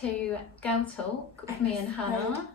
to Girl Talk with me and Hannah.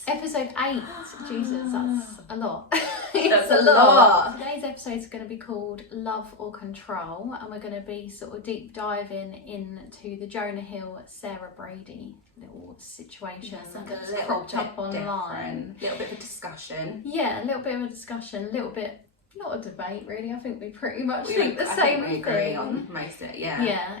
Episode 8. Jesus, that's a lot. It's a lot. Today's episode is going to be called Love or Control, and we're going to be sort of deep diving into the Jonah Hill, Sarah Brady little situation that's cropped up online. A little bit of a discussion. Yeah, a little bit of a discussion, a little bit, not a debate really. I think we pretty much think the same thing. We agree on most of it, yeah. Yeah,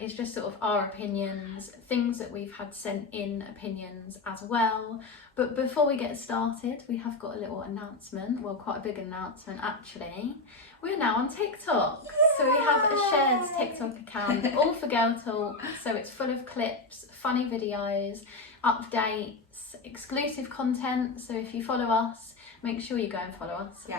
it's just sort of our opinions, things that we've had sent in opinions as well. But before we get started, we have got a little announcement, well, quite a big announcement actually. We're now on TikTok. Yay! So we have a shared TikTok account, all for Girl Talk. So it's full of clips, funny videos, updates, exclusive content. So if you follow us, make sure you go and follow us. Yes.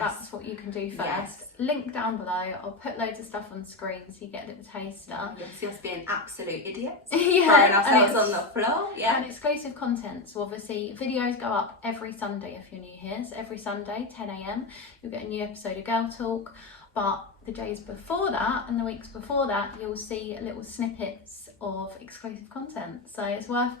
That's what you can do first. Yes. Link down below. I'll put loads of stuff on screen so you get a little taster. You'll see us being absolute idiots. Yeah, throwing ourselves on the floor. Yeah. And exclusive content. So obviously videos go up every Sunday if you're new here. So every Sunday, 10 AM, you'll get a new episode of Girl Talk. But the days before that and the weeks before that, you'll see little snippets of exclusive content. So it's worth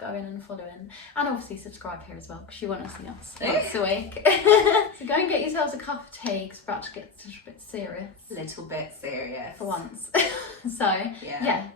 going and following. And obviously subscribe here as well, because you want to see us once a week. So go and get yourselves a cup of tea, because it's about to get a bit serious. Little bit serious. For once. So, yeah.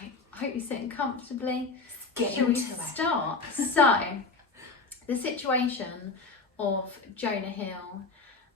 Right, I hope you're sitting comfortably. Shall we start? So, the situation of Jonah Hill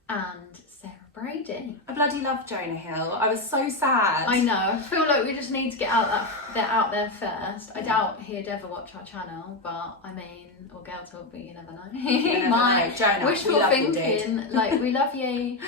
and Sarah Brady. I bloody love Jonah Hill. I was so sad. I know. I feel like we just need to get out there first. I doubt he'd ever watch our channel, but I mean, or Girl Talk, but you never know. You never know. Jonah, wishful thinking, like, we love you,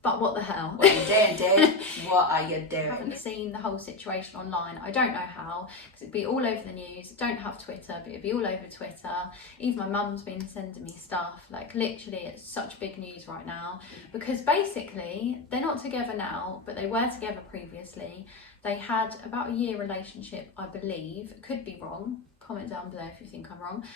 but what the hell? What are you doing, dude? What are you doing? I haven't seen the whole situation online. I don't know how, because it'd be all over the news. I don't have Twitter, but it'd be all over Twitter. Even my mum's been sending me stuff. Like, literally, it's such big news right now. Because basically, they're not together now, but they were together previously. They had about a year relationship, I believe. Could be wrong. Comment down below if you think I'm wrong.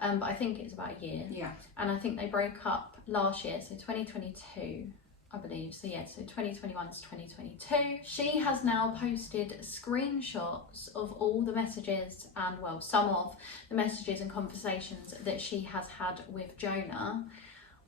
But I think it's about a year. Yeah. And I think they broke up last year, so 2022. I believe. So yeah, so 2021 to 2022. She has now posted screenshots of all the messages and, well, some of the messages and conversations that she has had with Jonah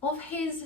of his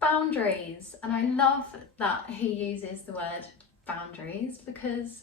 boundaries. And I love that he uses the word boundaries, because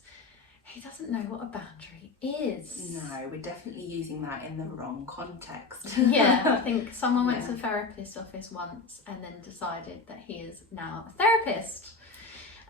he doesn't know what a boundary is. No, we're definitely using that in the wrong context. Yeah, I think someone went to the therapist's office once and then decided that he is now a therapist.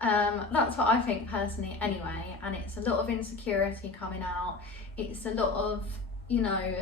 That's what I think personally anyway, and it's a lot of insecurity coming out. It's a lot of, you know,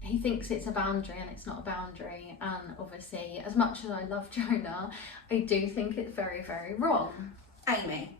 he thinks it's a boundary and it's not a boundary, and obviously, as much as I love Jonah, I do think it's very, very wrong. Amy,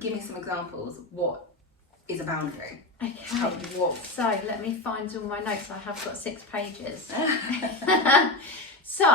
give me some examples. What is a boundary? Okay, so let me find all my notes. I have got 6 pages. So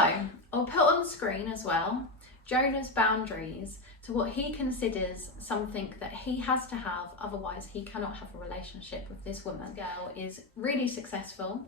I'll put on the screen as well Jonah's boundaries to what he considers something that he has to have, otherwise he cannot have a relationship with this woman. The girl is really successful,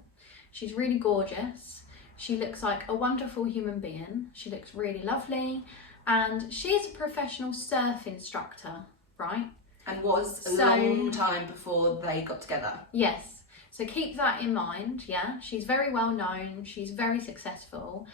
she's really gorgeous, she looks like a wonderful human being, she looks really lovely, and she's a professional surf instructor, right? And was a long time before they got together. Yes. So keep that in mind, yeah? She's very well known, she's very successful,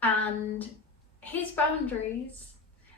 and his boundaries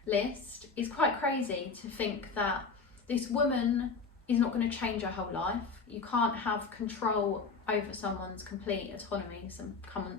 list is quite crazy to think that this woman is not going to change her whole life. You can't have control over someone's complete autonomy,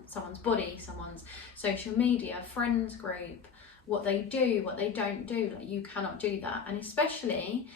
someone's body, someone's social media, friends group, what they do, what they don't do. Like, you cannot do that. And especially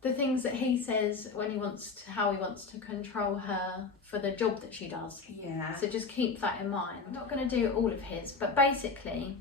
the things that he says when how he wants to control her for the job that she does. Yeah. So just keep that in mind. I'm not going to do all of his, but basically,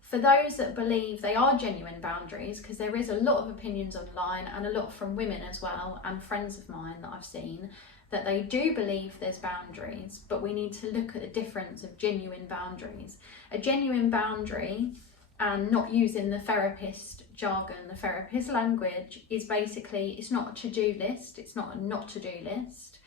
for those that believe they are genuine boundaries, because there is a lot of opinions online and a lot from women as well, and friends of mine that I've seen, that they do believe there's boundaries, but we need to look at the difference of genuine boundaries. A genuine boundary, and not using the therapist jargon, the therapist language, is basically, it's not a to-do list, it's not a not to-do list.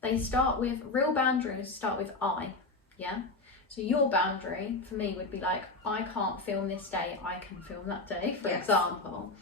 They start with, real boundaries start with I, yeah? So your boundary for me would be like, I can't film this day, I can film that day, for example.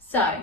So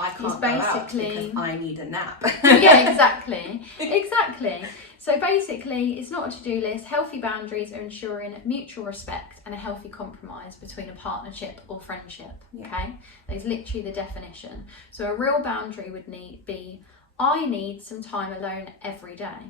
I can't go out because I need a nap. Yeah, exactly. So basically, it's not a to-do list. Healthy boundaries are ensuring mutual respect and a healthy compromise between a partnership or friendship. Yeah. Okay, that is literally the definition. So a real boundary would be, I need some time alone every day.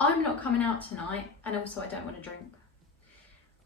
I'm not coming out tonight, and also I don't want to drink.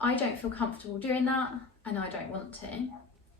I don't feel comfortable doing that, and I don't want to.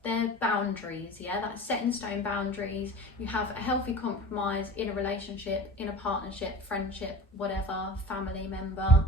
They're boundaries, yeah, that's set in stone boundaries. You have a healthy compromise in a relationship, in a partnership, friendship, whatever, family member,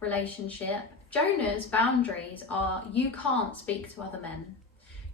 relationship. Jonah's boundaries are, you can't speak to other men.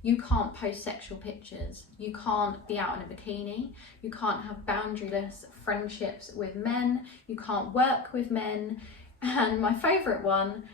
You can't post sexual pictures. You can't be out in a bikini. You can't have boundaryless friendships with men. You can't work with men. And my favourite one,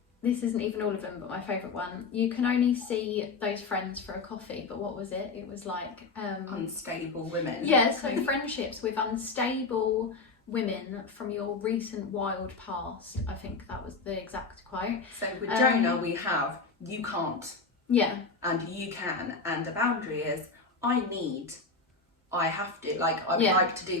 this isn't even all of them, but my favourite one, you can only see those friends for a coffee. But what was it? It was like... unstable women. Yeah, so friendships with unstable women from your recent wild past. I think that was the exact quote. So with Jonah, we have, you can't. Yeah. And you can. And the boundary is, I have to, like, I would like to do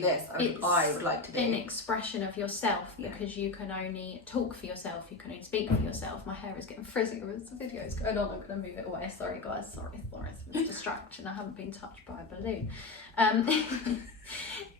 this, I would like to do. An expression of yourself, because you can only talk for yourself, you can only speak for yourself. My hair is getting frizzy with the videos going on, I'm going to move it away. Sorry guys, sorry, it's a distraction. I haven't been touched by a balloon.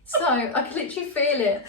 So I can literally feel it.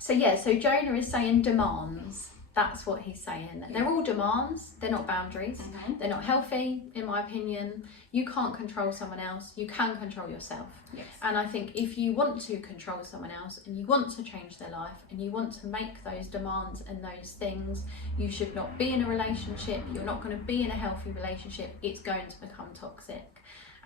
So Jonah is saying demands. That's what he's saying. They're all demands. They're not boundaries. Mm-hmm. They're not healthy, in my opinion. You can't control someone else. You can control yourself. Yes. And I think if you want to control someone else and you want to change their life and you want to make those demands and those things, you should not be in a relationship. You're not going to be in a healthy relationship. It's going to become toxic.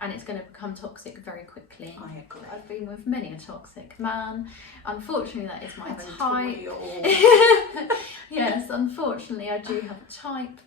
And it's going to become toxic very quickly. I agree. I've been with many a toxic man. Unfortunately, that is my type. Yes, unfortunately, I do have a type,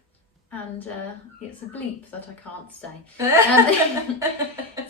and it's a bleep that I can't say.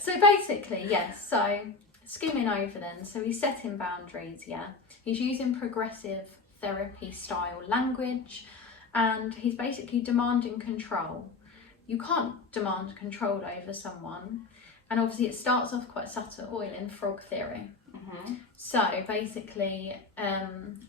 So basically, yes. So skimming over then. So he's setting boundaries. Yeah, he's using progressive therapy style language, and he's basically demanding control. You can't demand control over someone. And obviously it starts off quite subtle, oil in frog theory. Mm-hmm. So basically,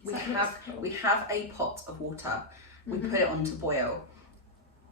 we have a pot of water. We put it on to boil.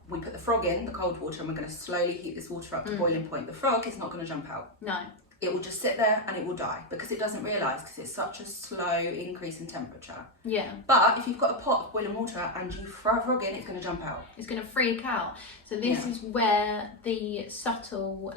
We put the frog in the cold water, and we're going to slowly heat this water up to boiling point. The frog is not going to jump out. No. It will just sit there and it will die because it doesn't realise, because it's such a slow increase in temperature. Yeah. But if you've got a pot of boiling water and you throw a frog in, it's going to jump out. It's going to freak out. So this is where the subtle,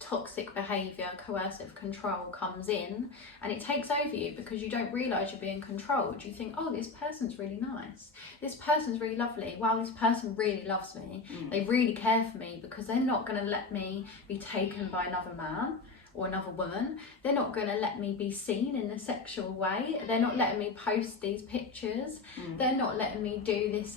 toxic behaviour, coercive control comes in, and it takes over you because you don't realise you're being controlled. You think, oh, this person's really nice. This person's really lovely. Wow, this person really loves me. They really care for me, because they're not going to let me be taken by another man or another woman. They're not going to let me be seen in a sexual way. They're not letting me post these pictures. They're not letting me do this,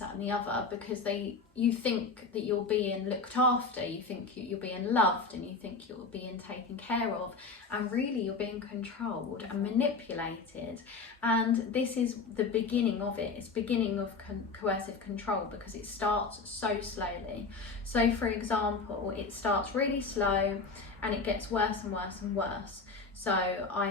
that and the other, because you think that you're being looked after, you think you're being loved, and you think you're being taken care of, and really you're being controlled and manipulated. And this is the beginning of it. It's beginning of coercive control, because it starts so slowly. So for example, it starts really slow and it gets worse and worse and worse. So I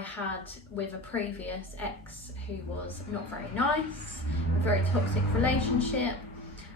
had with a previous ex who was not very nice, a very toxic relationship.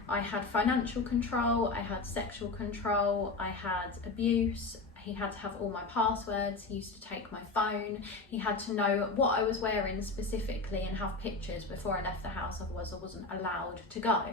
I had financial control, I had sexual control, I had abuse. He had to have all my passwords, he used to take my phone, he had to know what I was wearing specifically and have pictures before I left the house, otherwise I wasn't allowed to go.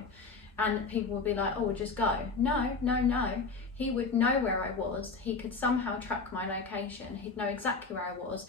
And people would be like, oh, just go. No. He would know where I was. He could somehow track my location. He'd know exactly where I was.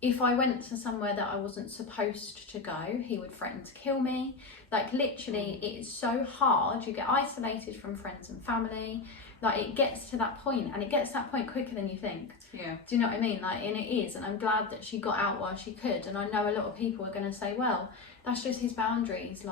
If I went to somewhere that I wasn't supposed to go, he would threaten to kill me. Literally, it is so hard. You get isolated from friends and family. It gets to that point, and it gets to that point quicker than you think. Yeah. Do you know what I mean? And it is, and I'm glad that she got out while she could. And I know a lot of people are going to say, well, that's just his boundaries.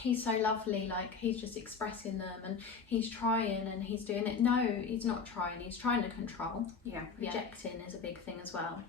He's so lovely, he's just expressing them and he's trying and he's doing it. No, he's not trying, he's trying to control. Yeah. Rejecting is a big thing as well.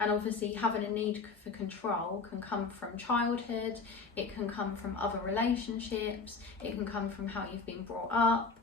And obviously having a need for control can come from childhood, it can come from other relationships, it can come from how you've been brought up.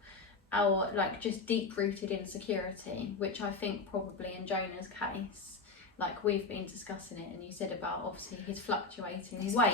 or like just deep-rooted insecurity, which I think probably in Jonah's case, like we've been discussing it, and you said about obviously his fluctuating weight.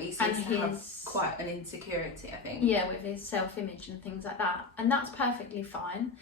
He seems to have quite an insecurity, I think. Yeah, with his self-image and things like that, and that's perfectly fine,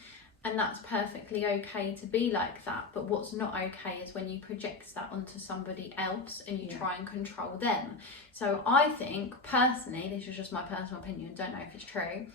and that's perfectly okay to be like that. But what's not okay is when you project that onto somebody else and you try and control them. So I think personally, this is just my personal opinion, don't know if it's true,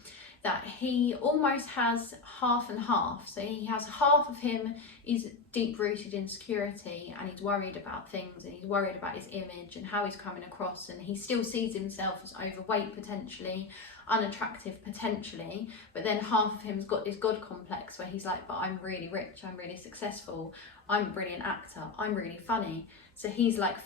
that he almost has half and half. So he has half of him is deep-rooted insecurity, and he's worried about things, and he's worried about his image and how he's coming across, and he still sees himself as overweight potentially, unattractive potentially, but then half of him's got this God complex where he's like, but I'm really rich, I'm really successful, I'm a brilliant actor, I'm really funny. So he's like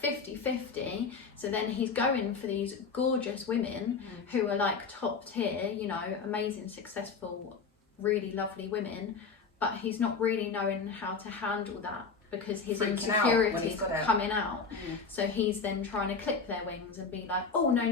50-50. So then he's going for these gorgeous women who are like top tier, you know, amazing, successful, really lovely women, but he's not really knowing how to handle that because his insecurities are coming out. So he's then trying to clip their wings and be like, oh, no,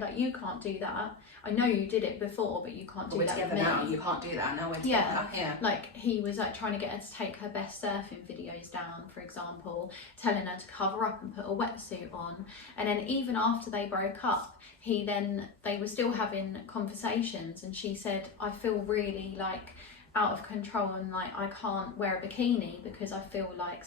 like you can't do that. I know you did it before, but you can't do that with me. Now. You can't do that. Now we're together. Yeah. Like he was like trying to get her to take her best surfing videos down, for example, telling her to cover up and put a wetsuit on. And then even after they broke up, they were still having conversations, and she said, I feel really like out of control, and like I can't wear a bikini because I feel like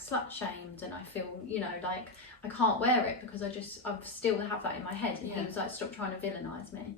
slut shamed, and I feel, you know, like I can't wear it because I still have that in my head. And he was like, stop trying to villainize me.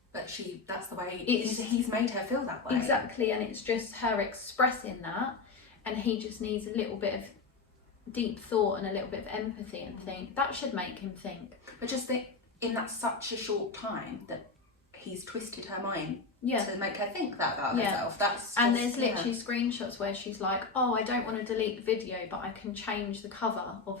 But that's the way he's made her feel that way. Exactly, and it's just her expressing that, and he just needs a little bit of deep thought and a little bit of empathy, and think that should make him think. But just think, in that such a short time that he's twisted her mind to make her think that about herself. And there's literally screenshots where she's like, oh, I don't want to delete the video, but I can change the cover of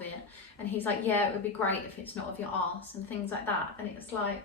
it. And he's like, yeah, it would be great if it's not of your arse, and things like that. And it's like,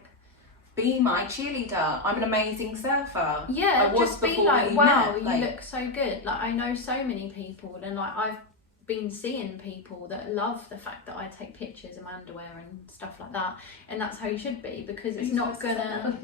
be my cheerleader. I'm an amazing surfer. Yeah, just be like, wow, you look so good. Like I know so many people, and like I've been seeing people that love the fact that I take pictures of my underwear and stuff like that, and that's how you should be, because it's not gonna.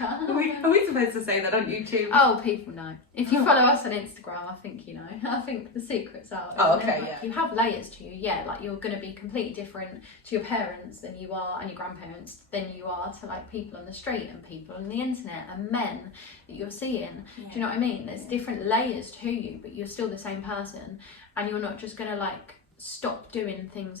Are we supposed to say that on YouTube? Oh, people know. If you follow us on Instagram, I think you know. I think the secret's out. Oh, okay, like, you have layers to you, like you're gonna be completely different to your parents than you are, and your grandparents than you are to like people on the street and people on the internet and men that you're seeing. Do you know what I mean? There's different layers to you, but you're still the same person. And you're not just going to like stop doing things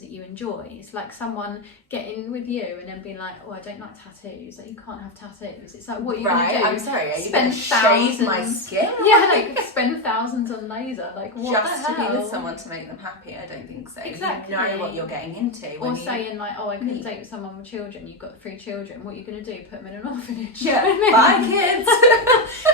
that you enjoy. It's like someone getting with you and then being like, oh, I don't like tattoos. Like you can't have tattoos. It's like, what are you going to do? I'm sorry, are you going to shave my skin? Yeah, like spend thousands on laser. Like what just the hell? To be with someone to make them happy? I don't think so. Exactly. You know what you're getting into. Or saying like, oh, I couldn't date with someone with children. You've got 3 children. What are you going to do? Put them in an orphanage? Yeah, bye kids.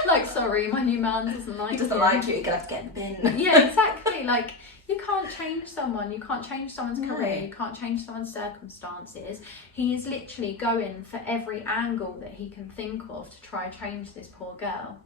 Like, sorry, my new man doesn't like you. He doesn't like you. You're going to have to get in the bin. Yeah, exactly. Like, you can't change someone, you can't change someone's career, you can't change someone's circumstances. He is literally going for every angle that he can think of to try and change this poor girl.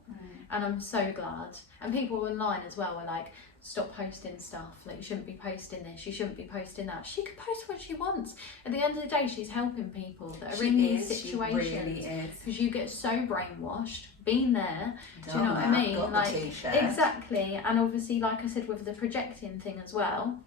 And I'm so glad. And people online as well were like, stop posting stuff, like you shouldn't be posting this, you shouldn't be posting that. She can post what she wants. At the end of the day, she's helping people that are in these situations. She really is. Because you get so brainwashed, been there, do you know what I mean? Like, exactly. And obviously, like I said, with the projecting thing as well,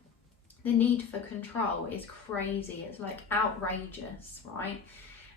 the need for control is crazy. It's like outrageous, right?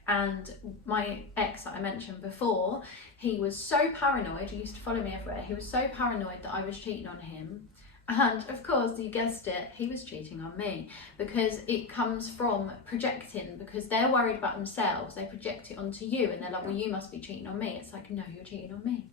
And my ex that I mentioned before, he was so paranoid, he used to follow me everywhere, he was so paranoid that I was cheating on him. And of course, you guessed it, he was cheating on me, because it comes from projecting, because they're worried about themselves, they project it onto you, and they're like, well, you must be cheating on me. It's like, no, you're cheating on me.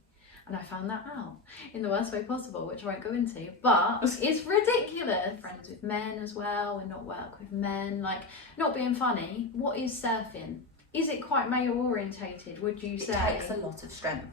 And I found that out in the worst way possible, which I won't go into, but it's ridiculous. Friends with men as well, and not work with men, like not being funny. What is surfing? Is it quite male orientated, would you say? It takes a lot of strength,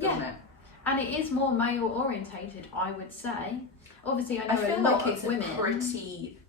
doesn't it? And it is more male orientated, I would say. Obviously, I know feel a lot like it's of women. Pretty,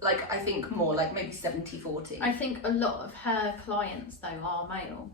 like I think more like maybe 70-40. I think a lot of her clients though are male.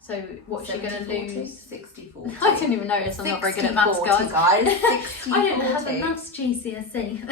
So what's she going to lose? 60-40. I didn't even notice. I'm not very good at maths, guys. 60-40. I didn't have a maths GCSE.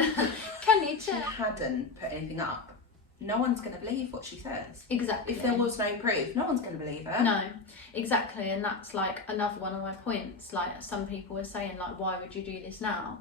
Can you check? She hadn't put anything up no one's going to believe what she says. Exactly. If there was no proof, no one's going to believe her. No, exactly. And that's like another one of my points. Like some people were saying, like, why would you do this now?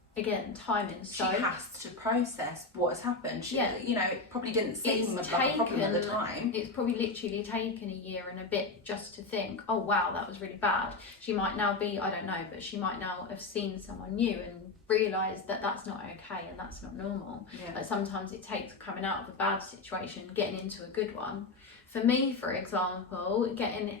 Again, timing. So she has to process what has happened. She, you know, it probably didn't seem like a problem at the time. It's probably literally taken a year and a bit just to think, oh wow, that was really bad. She might now be, I don't know, but she might now have seen someone new and realised that that's not okay and that's not normal. Yeah. But sometimes it takes coming out of a bad situation, getting into a good one. For me, for example, getting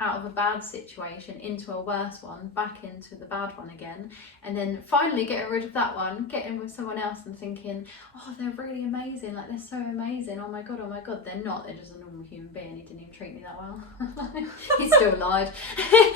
out of a bad situation into a worse one, back into the bad one again, and then finally getting rid of that one, getting with someone else and thinking, oh, they're really amazing, like they're so amazing, oh my god, they're not, they're just a normal human being, he didn't even treat me that well. He still lied.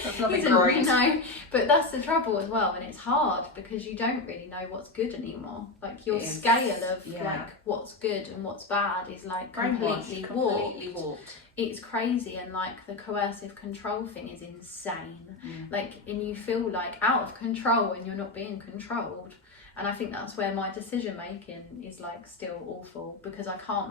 That's nothing great. No, but that's the trouble as well, and it's hard because you don't really know what's good anymore. Like your scale of like what's good and what's bad is like completely warped. It's crazy, and like the coercive control thing is insane. Like, and you feel like out of control when you're not being controlled. And I think that's where my decision making is like still awful, because I can't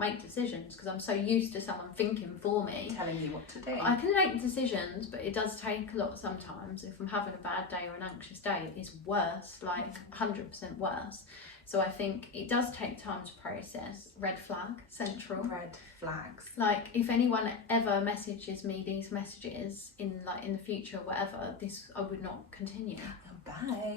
make decisions because I'm so used to someone thinking for me, telling you what to do. I can make decisions, but it does take a lot sometimes. If I'm having a bad day or an anxious day, it's worse, like 100% worse. So I think it does take time to process. Red flag, central. Red flags. Like if anyone ever messages me these messages in the future, whatever, this I would not continue. Oh, bye.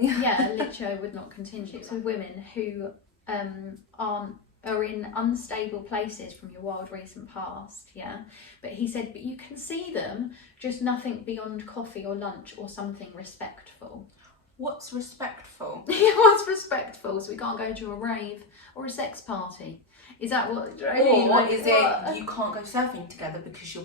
Yeah, literally, I would not continue. So women who are in unstable places from your wild recent past, yeah. But he said, but you can see them, just nothing beyond coffee or lunch or something respectful. What's respectful? What's respectful? So we can't go to a rave or a sex party. Is that what? Or like, is it you can't go surfing together because you'll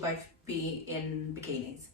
both be in bikinis?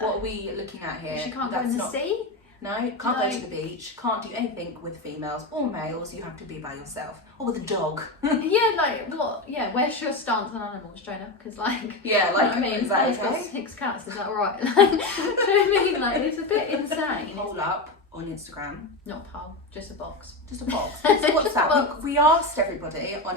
What are we looking at here? She can't go in the sea? No, can't go to the beach, can't do anything with females or males, you have to be by yourself. Or with a dog. Yeah, like what? Yeah, where's your stance on animals, Jonah? Because like... Yeah, like, I mean, is that I've got okay? 6 cats, is that right? Like, do you know what I mean? Like, it's a bit insane. Hold up on Instagram. Not a poll, just a box. Just a box. So what's that? Well, we asked everybody on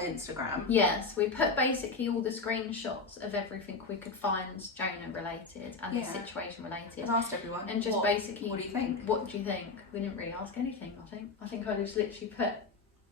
Instagram. Yes, we put basically all the screenshots of everything we could find Jonah related and the situation related. And asked everyone. And just basically, what do you think? What do you think? We didn't really ask anything, I think I just literally put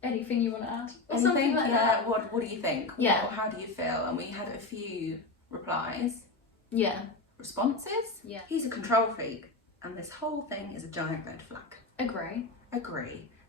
anything you want to add or something like that. What do you think? Yeah. How do you feel? And we had a few replies. Yeah. Responses. Yeah. He's a control freak. And this whole thing is a giant red flag. Agree.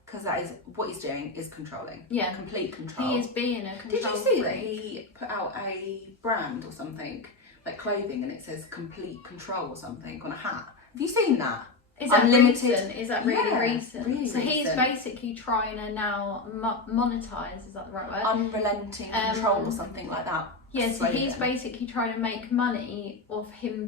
Because that is what he's doing is controlling. Yeah. Complete control. He is being a control freak. Did you see freak. that he put out a brand or something, like clothing, and it says complete control or something on a hat? Have you seen that? Is that Unlimited. recent? Is that really recent? Really so he's recent. basically trying to now monetize, is that the right word? Unrelenting control or something like that. Yes, yeah, so he's basically trying to make money off him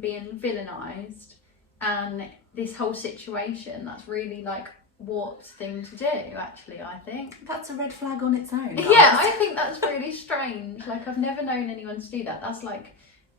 being villainised, and this whole situation, that's really like warped thing to do, actually, I think. That's a red flag on its own. Guys. Yeah, I think that's really strange. Like, I've never known anyone to do that. That's like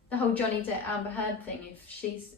the whole Johnny Depp Amber Heard thing.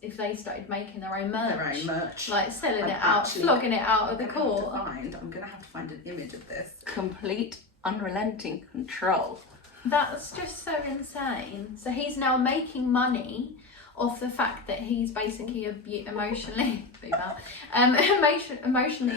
If they started making their own merch, like selling it out, flogging it out of the court. I'm gonna have to find an image of this. Complete unrelenting control. That's just so insane. So he's now making money off the fact that he's basically emotionally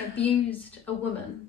abused a woman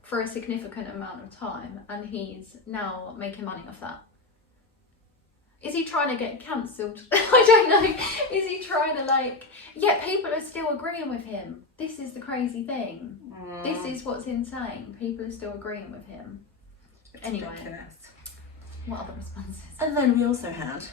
for a significant amount of time, and he's now making money off that. Is he trying to get cancelled? I don't know. Is he trying to people are still agreeing with him. This is the crazy thing. This is what's insane. People are still agreeing with him. It's anyway, ridiculous. What other responses? And then we also had,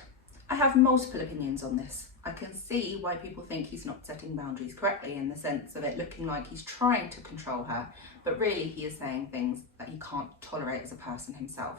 I have multiple opinions on this. I can see why people think he's not setting boundaries correctly, in the sense of it looking like he's trying to control her, but really he is saying things that he can't tolerate as a person himself,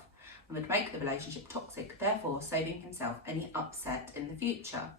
and would make the relationship toxic, therefore saving himself any upset in the future.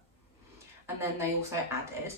And then they also added,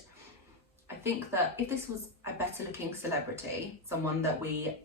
I think that if this was a better looking celebrity, someone that we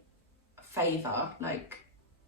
favour, like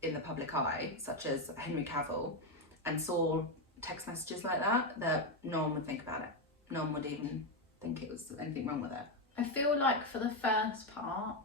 in the public eye, such as Henry Cavill, and saw text messages like that no one would think about it. No one would even think it was anything wrong with it. I feel like for the first part,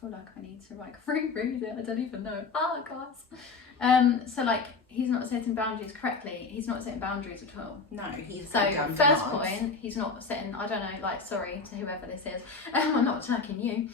feel like I need to like reread it. I don't even know. Ah, guys. So like he's not setting boundaries correctly. He's not setting boundaries at all. No, he's so first point, he's not setting. I don't know. Like, sorry to whoever this is. I'm not attacking you.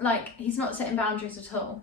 Like he's not setting boundaries at all.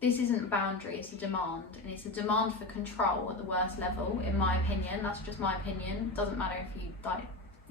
This isn't a boundary. It's a demand, and it's a demand for control at the worst level, in my opinion. That's just my opinion. Doesn't matter if you like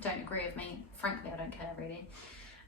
don't agree with me. Frankly, I don't care really.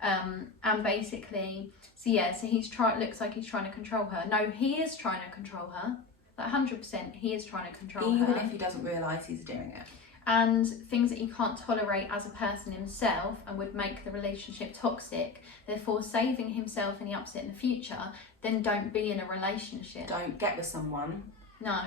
And basically, so he's looks like he's trying to control her. No, he is trying to control her. Like 100%, he is trying to control her. Even if he doesn't realise he's doing it. And things that he can't tolerate as a person himself and would make the relationship toxic, therefore saving himself any upset in the future, then don't be in a relationship. Don't get with someone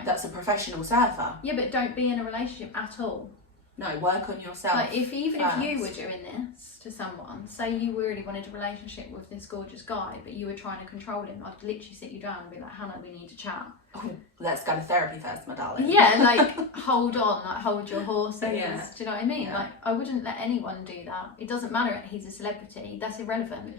that's a professional surfer. Yeah, but don't be in a relationship at all. No, work on yourself. Like if you were doing this to someone, say you really wanted a relationship with this gorgeous guy, but you were trying to control him, I'd literally sit you down and be like, Hannah, we need to chat. Oh, let's go to therapy first, my darling. Yeah, like hold on, like hold your horses. Yeah. Do you know what I mean? Yeah. Like I wouldn't let anyone do that. It doesn't matter if he's a celebrity. That's irrelevant.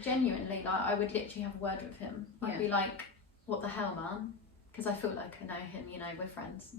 Genuinely, like I would literally have a word with him. I'd be like, what the hell, man? Because I feel like I know him. You know, we're friends.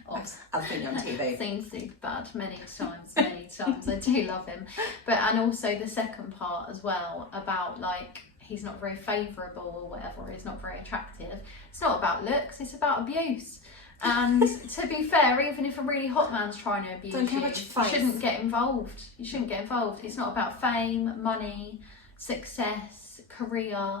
I've seen you on TV. Seen Superbad many times. I do love him, and also the second part as well about like he's not very favourable or whatever. He's not very attractive. It's not about looks. It's about abuse. And to be fair, even if a really hot man's trying to abuse you shouldn't get involved. You shouldn't get involved. It's not about fame, money, success, career,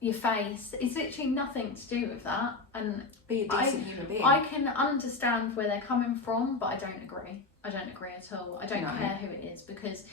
your face. It's literally nothing to do with that. And be a decent human being. I can understand where they're coming from, but I don't agree. I don't agree at all. I don't care who it is, because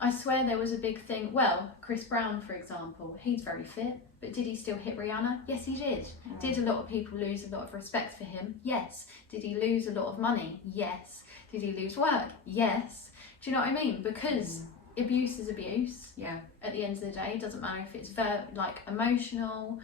I swear there was a big thing. Well, Chris Brown, for example, he's very fit, but did he still hit Rihanna? Yes, he did. Did a lot of people lose a lot of respect for him? Yes. Did he lose a lot of money? Yes. Did he lose work? Yes. Do you know what I mean? Because abuse is abuse. Yeah. At the end of the day, it doesn't matter if it's like emotional,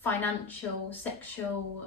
financial, sexual,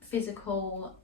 physical.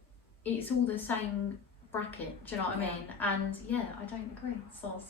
It's all the same bracket. Do you know what I mean? And yeah, I don't agree. Soz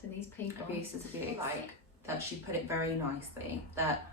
to these people. Abuse is abuse. Like that, she put it very nicely. That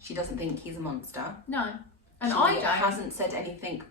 she doesn't think he's a monster. No, and she hasn't said anything,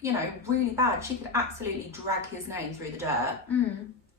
you know, really bad. She could absolutely drag his name through the dirt.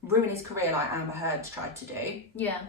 Ruin his career like Amber Heard tried to do. Yeah.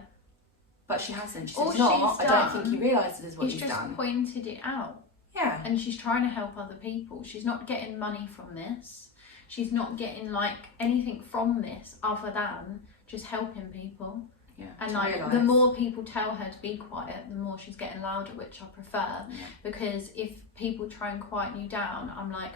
But she hasn't. She says, I don't think he realises what he's done. He's just pointed it out. Yeah. And she's trying to help other people. She's not getting money from this. She's not getting like anything from this other than just helping people. Yeah. And like the more people tell her to be quiet, the more she's getting louder, which I prefer. Yeah. Because if people try and quieten you down, I'm like,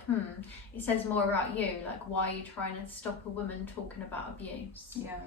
it says more about you. Like, why are you trying to stop a woman talking about abuse? Yeah.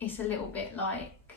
It's a little bit like,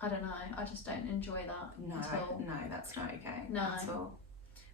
I don't know, I just don't enjoy that at all. No, that's not okay. No. At all.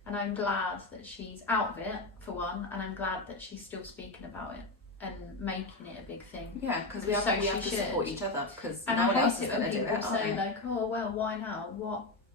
And I'm glad that she's out of it, for one, and I'm glad that she's still speaking about it and making it a big thing. Yeah, because we have to support each other, because no one else is going to do it. And say like, oh well, why now?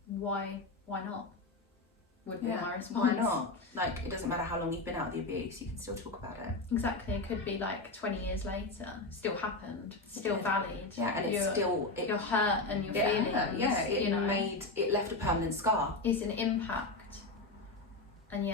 Why not? Would be my response. Why not? Like, it doesn't matter how long you've been out of the abuse, you can still talk about it. Exactly. It could be like 20 years later, still happened, still valid. Yeah, and you're hurt and you're feeling. Yeah, it left a permanent scar. It's an impact. And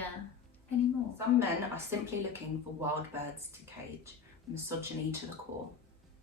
anymore. Some men are simply looking for wild birds to cage, misogyny to the core.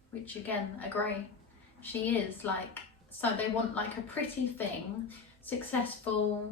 Which again, agree. She is like, so they want like a pretty thing, successful,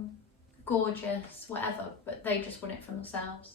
gorgeous, whatever, but they just want it for themselves.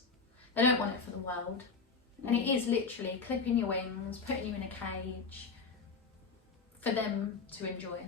They don't want it for the world. And it is literally clipping your wings, putting you in a cage for them to enjoy.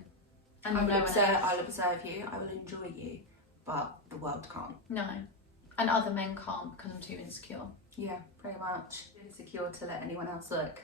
And I'll observe you, I will enjoy you, but the world can't. No. And other men can't because I'm too insecure. Yeah, pretty much. Insecure to let anyone else look.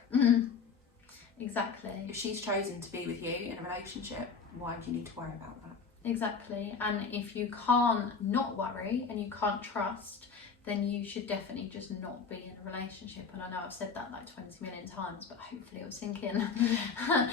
Exactly. If she's chosen to be with you in a relationship, why do you need to worry about that? Exactly. And if you can't not worry and you can't trust, then you should definitely just not be in a relationship. And I know I've said that like 20 million times, but hopefully it'll sink in.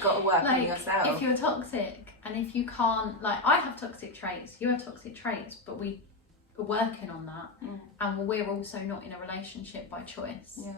Got to work on yourself. If you're toxic and if you can't, like, I have toxic traits, you have toxic traits, but we are working on that. And we're also not in a relationship by choice. Yeah.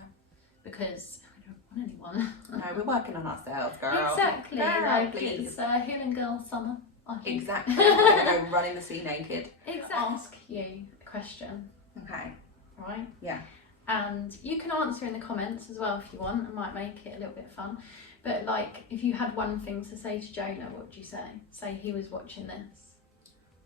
Because we don't want anyone. No, we're working on ourselves, girl. Exactly. Girl, like, please. it's healing girl summer. I think. Exactly. We're going to go running the sea naked. Ask you a question. Okay. Right? Yeah. And you can answer in the comments as well if you want. I might make it a little bit fun. But like, if you had one thing to say to Jonah, what would you say? Say he was watching this.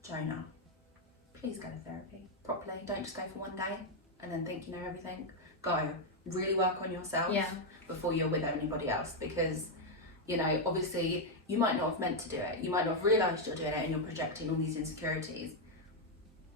Jonah, please go to therapy properly. Don't just go for one day and then think you know everything. Go. Really work on yourself before you're with anybody else, because, you know, obviously you might not have meant to do it. You might not have realised you're doing it and you're projecting all these insecurities,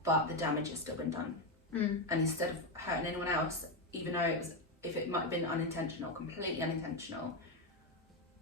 but the damage has still been done. And instead of hurting anyone else, even though if it might have been unintentional, completely unintentional,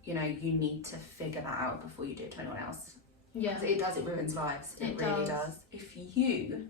you know, you need to figure that out before you do it to anyone else. Yeah. Because it ruins lives. It really does. If you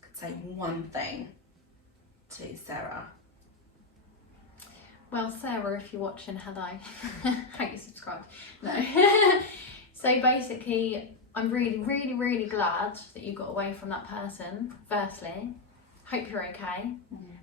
could say one thing to Sarah. Well, Sarah, if you're watching, hello. Hope you subscribe. No. So basically, I'm really, really, really glad that you got away from that person, firstly. Hope you're okay.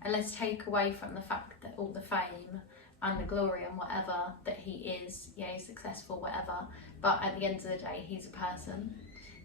And let's take away from the fact that all the fame and the glory and whatever, that he is, he's successful, whatever. But at the end of the day, he's a person.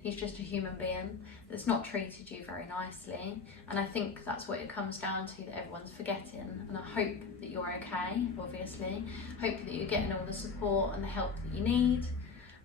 He's just a human being that's not treated you very nicely. And I think that's what it comes down to, that everyone's forgetting. And I hope that you're okay, obviously. Hope that you're getting all the support and the help that you need.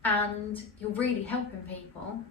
And you're really helping people.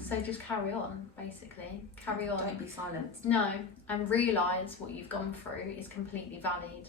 So just carry on, basically. Carry on. Don't be silenced. No, and realise what you've gone through is completely valid.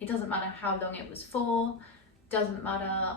It doesn't matter how long it was for, doesn't matter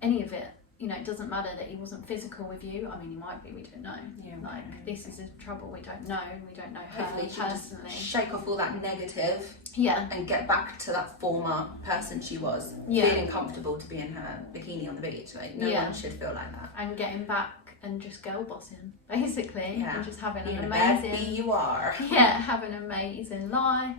any of it. You know, it doesn't matter that he wasn't physical with you. I mean, he might be, we don't know. Yeah, like, this is a trouble we don't know. We don't know Hopefully her personally. Just shake off all that negative. Yeah. And get back to that former person she was. Yeah. Feeling comfortable to be in her bikini on the beach. Like, no one should feel like that. And getting back and just girl bossing, basically. Yeah. And just having Being an a bad amazing... bee you are. Yeah, having an amazing life,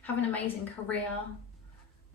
having an amazing career.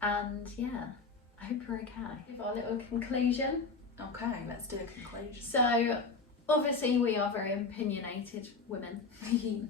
And yeah, I hope you're okay. Give our little conclusion. Okay, let's do a conclusion. So, obviously we are very opinionated women. You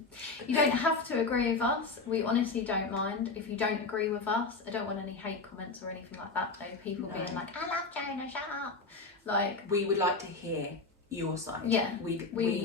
don't have to agree with us. We honestly don't mind. If you don't agree with us, I don't want any hate comments or anything like that though. People being like, I love Jonah, shut up. Like, we would like to hear your side. Yeah, we really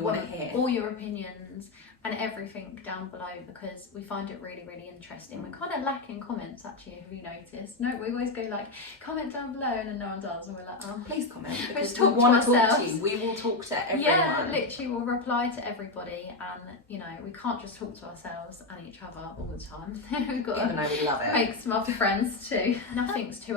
want to hear all your opinions and everything down below, because we find it really, really interesting. We're kind of lacking comments actually, have you noticed? No, we always go like, comment down below, and then no one does, and we're like, oh. Please comment, We because just we talk to want to talk to ourselves. you. We will talk to everyone. Yeah, literally we'll reply to everybody, and you know, we can't just talk to ourselves and each other all the time. We've got Even though we love it. make some other friends too. Nothing's too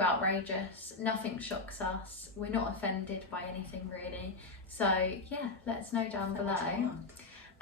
outrageous, nothing shocks us. We're not offended by anything really. So yeah, let us know down below.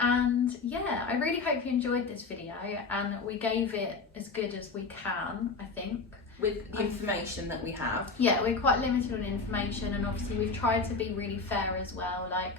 And yeah, I really hope you enjoyed this video, and we gave it as good as we can, I think. With the information that we have. Yeah, we're quite limited on information, and obviously we've tried to be really fair as well. Like,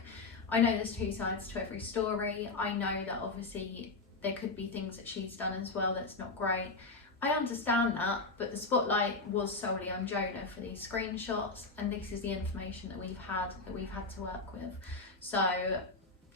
I know there's two sides to every story. I know that obviously there could be things that she's done as well that's not great. I understand that, but the spotlight was solely on Jonah for these screenshots, and this is the information that we've had to work with. So,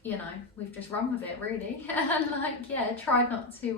you know, we've just run with it really. And like, yeah, tried not to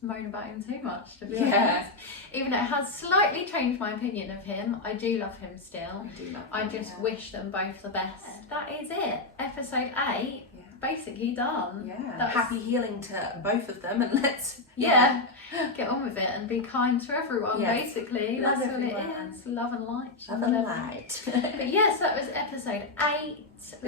moan about him too much, to be honest. Even though it has slightly changed my opinion of him, I do love him still. I just wish them both the best. That is it. Episode 8, basically done. Yeah. Happy healing to both of them, and let's get on with it and be kind to everyone, basically. Love That's everyone. What it is. Love and light. Love and light. But yes, that was episode 8,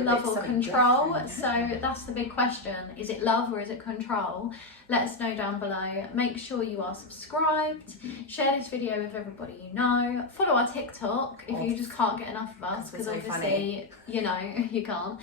love or control. So that's the big question. Is it love or is it control? Let us know down below. Make sure you are subscribed. Share this video with everybody you know. Follow our TikTok if you just can't get enough of us, because obviously, you know, you can't.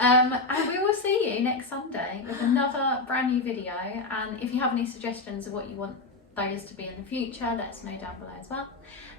And we will see you next Sunday with another brand new video. And if you have any suggestions of what you want those to be in the future, let us know down below as well.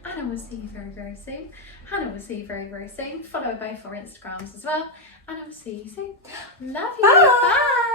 And I will see you very, very soon. Hannah will see you very, very soon. Follow both our Instagrams as well. And I will see you soon. Love you. Bye.